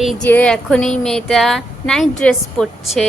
এই যে এখন এই মেয়েটা নাইট ড্রেস পরছে।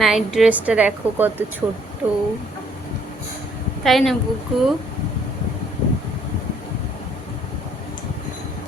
নাইট ড্রেসটা দেখো কত ছোট্ট, তাই না বুকু?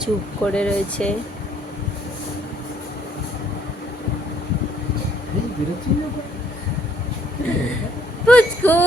চুপ করে রয়েছে। পুচকু,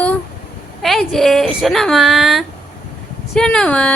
এই যে সোনামা, সোনামা।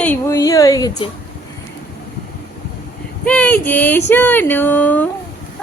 এই বুই হয়ে গেছে। এই যে সোনু,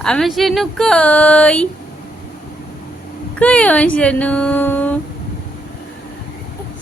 আমার সোনু কই কই, আমার সোনু,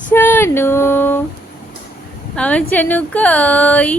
সোনু, আমার সোনু কই?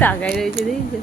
তাকাই রয়েছে, দেখছো?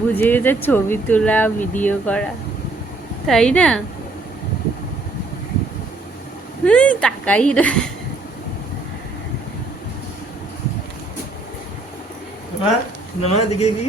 বুঝে গেছে ছবি তোলা, ভিডিও করা, তাই না? তাকাই দিকে কি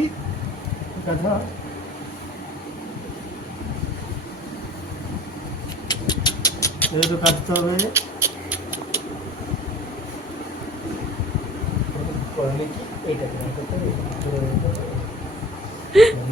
কথা তো কাটতে হবে।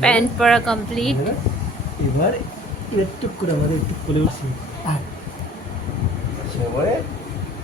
প্যান্ট পরা কমপ্লিট। এবার একটু করে আমাদের একটু করে উঠছি,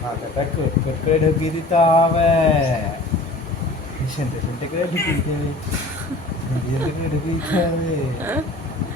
মাথাটা কট কট করে ঢুকিয়ে দিতে হবে, সেন্টে সেন্টে করে ঢুকিয়ে দিতে হবে, করে ঢুকিয়ে দিতে হবে,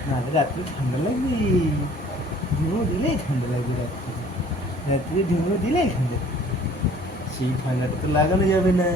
নাহলে রাত্রে ঠান্ডা লাগবে। ঢুমো দিলেই ঠান্ডা লাগবে, রাত্রে ঢুমো দিলেই ঠান্ডা। সেই ঠান্ডাটা তো লাগানো যাবে না,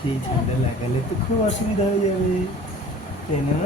সেই ঠান্ডা লাগালে তো খুব অসুবিধা হয়ে যাবে, তাই না?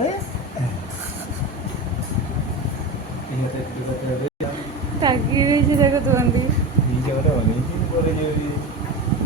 তাকিয়ে রয়েছে, দেখো তোমার দিকে। এই জামাটা অনেকদিন পরে যাবে,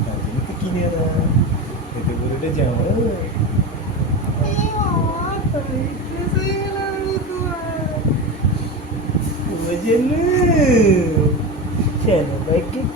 তার জন্য তো কিনে না, এতে করে এটা জামা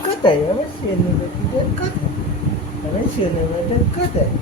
কোথায়, আমার সেনাবাটিটার কোথায়, আমার সেনাবাটার কোথায়,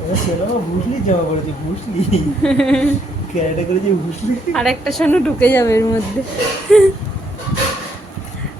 আমার সেনামা ভুসলি জামা পড়েছে, ভুসলি ক্যারাটে করেছে, ভুসলি। আর একটা সোনু ঢুকে যাবে এর মধ্যে,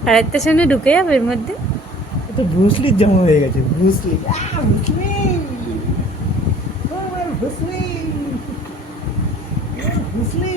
আর একটা সোনু ঢুকে যাবে এর মধ্যে। তো ভুসলির জামা হয়ে গেছে, ভুসলি ভুসলি ভুসলি ভুসলি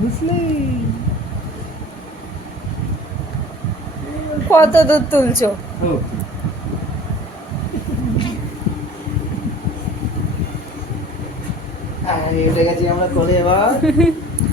ভুসলি। কত দূর তুলছো? এটা গেছি আমরা করে, এবার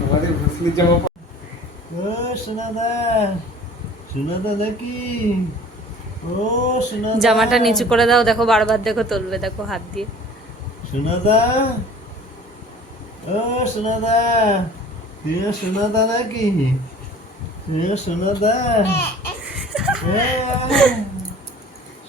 আমাদের ভুসলির জামা। ও সোনাদা, সোনাদা দেখি, ও সোনাদা, জামাটা নিচু করে দাও, দেখো বারবার দেখো তুলবে, দেখো হাত দিয়ে। সোনাদা, ও সোনাদা, তুমিও সোনাদা নাকি? তুমিও সোনাদা,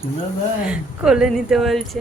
সোনাদা কোলে নিতে বলছে।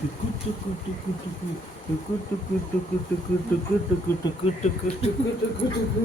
টুকু টুকু টুকু টুকু টুকু টুকু টুকু টুকু টুকু টুকু টুকু টুকু টুকু টুকু টুকু।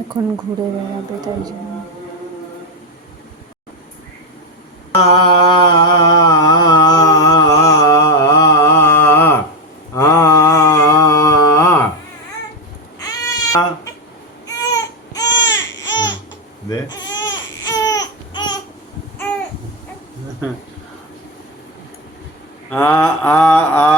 এখন ঘুরে বেড়াবে, তাই জন্য।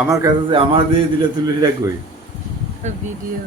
আমার কাছে আমার দিয়ে দিলে তুলসীটা কই? ভিডিও,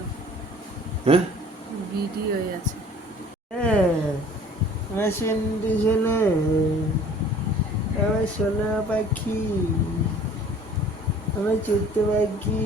হ্যাঁ ভিডিও আছে। আমার সোনা সোনা, আমার সোনা পাখি, আমার ছোট্ট পাখি,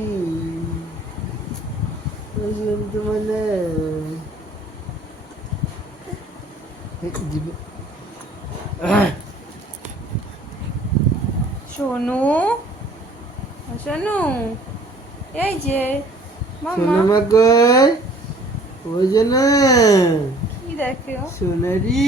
আমার শুনতে মানে সোনু, সোনু, এই যে মামা, সোনামা কই, ওই যে না কি দেখো? সোনারি,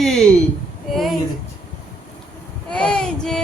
এই এই যে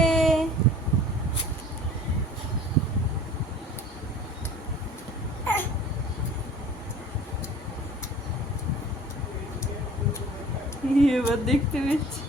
এবার দেখতে পেয়েছি।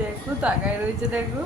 দেখো তাকায় রয়েছে, দেখো।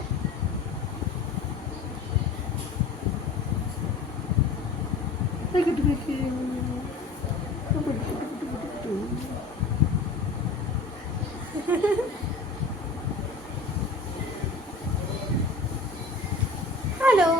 Hello,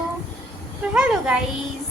hello guys,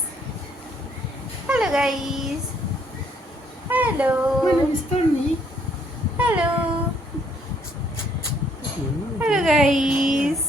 hello guys, hello, hello, hello guys.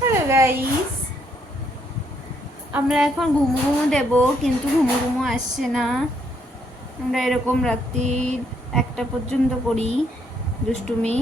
Hello guys, আমরা এখন ঘুমু ঘুমু দেবো, কিন্তু ঘুমু ঘুমু আসছে না। আমরা এরকম রাত্রি 1টা পর্যন্ত করি দুষ্টুমি।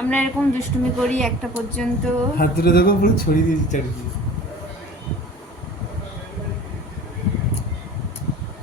আমরা এরকম দুষ্টুমি করি 1টা পর্যন্ত। হাত দুটো দেখো পুরো ছড়িয়ে দিয়েছি চারিদিকে।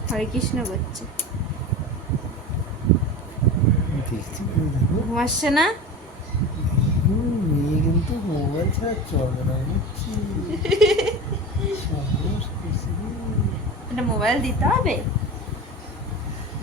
হরে কৃষ্ণ করছে। দেখছি পুরো দেখো। ঘুম আসছে না? মেয়ে কিন্তু মোবাইল ছাড়া চলবে না বুঝছি। সর্বনাশ করছে রে। এটা মোবাইল দিতে হবে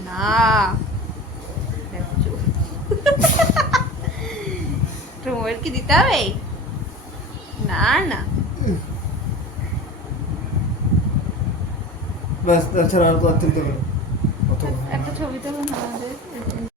না, দেখছো? তো মোবাইল কি দিতে হবে? না না, ব্যাস তাছাড়া আর তো আর তুলতে পারো। একটা ছবি তো